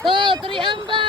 2, 3, amba!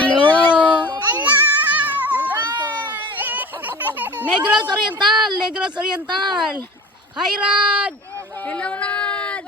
Hello! Negros Oriental! Negros Oriental! Hi, Rad! Hello, Rad!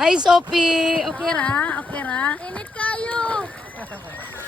Hi, Sophie! Okay ra? Okay ra? Init kayo.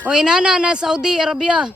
O, inana na Saudi Arabia.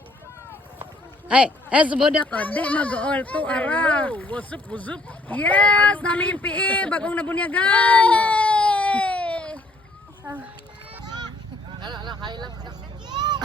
Ay, boda ko. Di mag-all to, ara. What's up? What's up? Yes! Nami MPE! Bagong nabunyagan!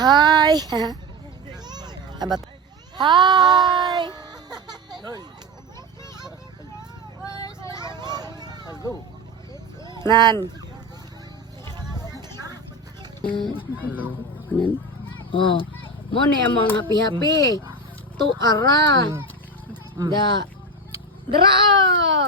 Hi! Abat. Hi! Hello. Nan. Hello. Nan. Oh. Mo ni among happy-happy. To ara. Da. Dra!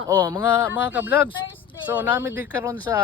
Oh, mga ka-vlogs. So namin di karon sa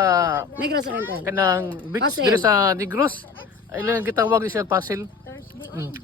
Negros Oriental. kanang beach Pasig. diri sa Negros. Ay lang gitawag siya Pasil.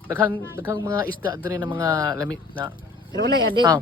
Daghang mga isda diri na mga lami na. Pero wala adik. Ha?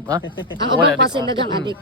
Ang Wala, ubang pasil dagang adik.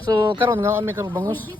So karon nga kami karong bangus.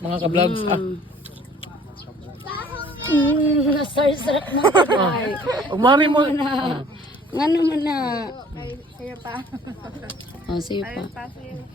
Mga ka-vlogs. Nasar-sarap mo tayo. Ug mari mo. Nga naman na. Sa'yo pa. Oh, sige pa.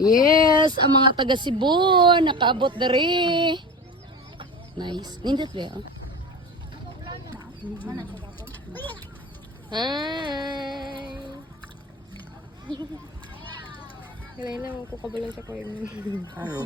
Yes, ang mga taga Cebu, nakaabot diri. Nice. Nindot ba? Oh? Hi. Kaya naman ko kabalang sa corner. Hello.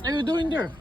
Are you doing there?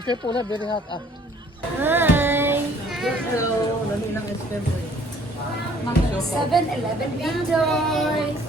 Okay po na, very hot. Hi. Hello, nani lang expense. 7-Eleven Pinjoys.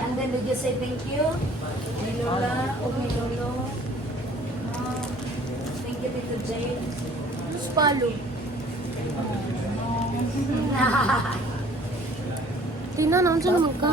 And then did you say thank you? May Lola o may Lolo? Thank you, Tito Jane. Spalo. Tina, naman siya naman ka.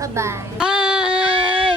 Bye-bye. Hi!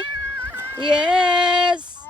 Yes!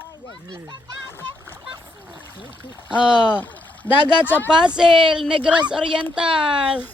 Oh, dagat sa Pasil, Negros Oriental.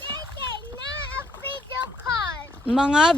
Mga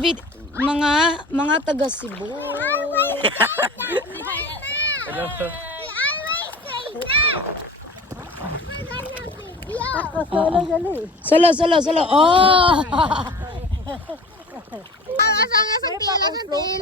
taga Cebu. Salo. Oh! Asang til.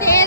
Til.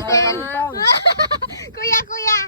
Kuya.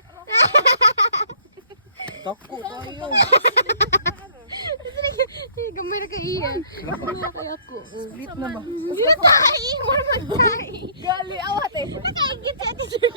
Tako tayo. Gamay na kaiya. Lit na ba? Dito tayo. Wala man tayo. Gali, awat eh. Nakaigit sa atin siya.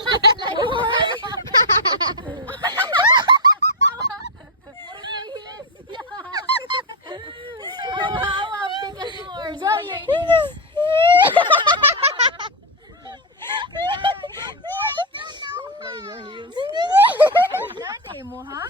Mo ha?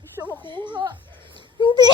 Gusto makuha. Hindi.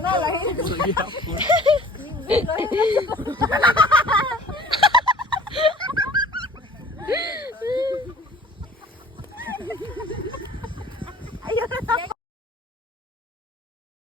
Nalahin.